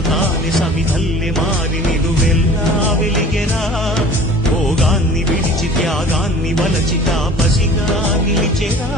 మనసు తాని సవిధల్లె మారి నిలువెల్లా వెలిగెరా భోగాన్ని విడిచి త్యాగాన్ని వలచి తాపసిగా నిలిచెరా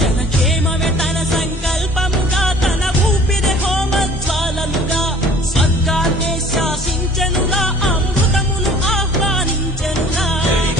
జనక్షేమమే తన సంకల్పముగా తన ఊపిరి హోమజ్వాలలుగా స్వర్గాన్నే శాసించెనురా అమృతమును ఆహ్వానించెనురా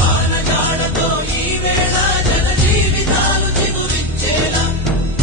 బాణజాడతో ఈ వేళ జన జీవితాలు చిగురించేలా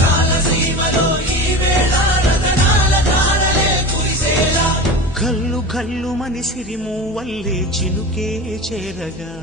కాలసీమలో ఈ వేళ రతనాల ధారలే కురిసేలా కల్లు కల్లు మని సిరిము వల్లే చినుకే చేరగా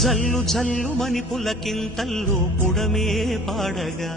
జల్లు జల్లు మని పులకింతల్లు పుడమే పాడగా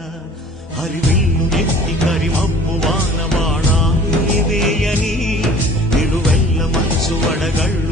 హరివిల్లు ఎత్తి కరిమబ్బు వాన బాణాలే వేయని నిలువెల్ల మంచు వడగళ్ళు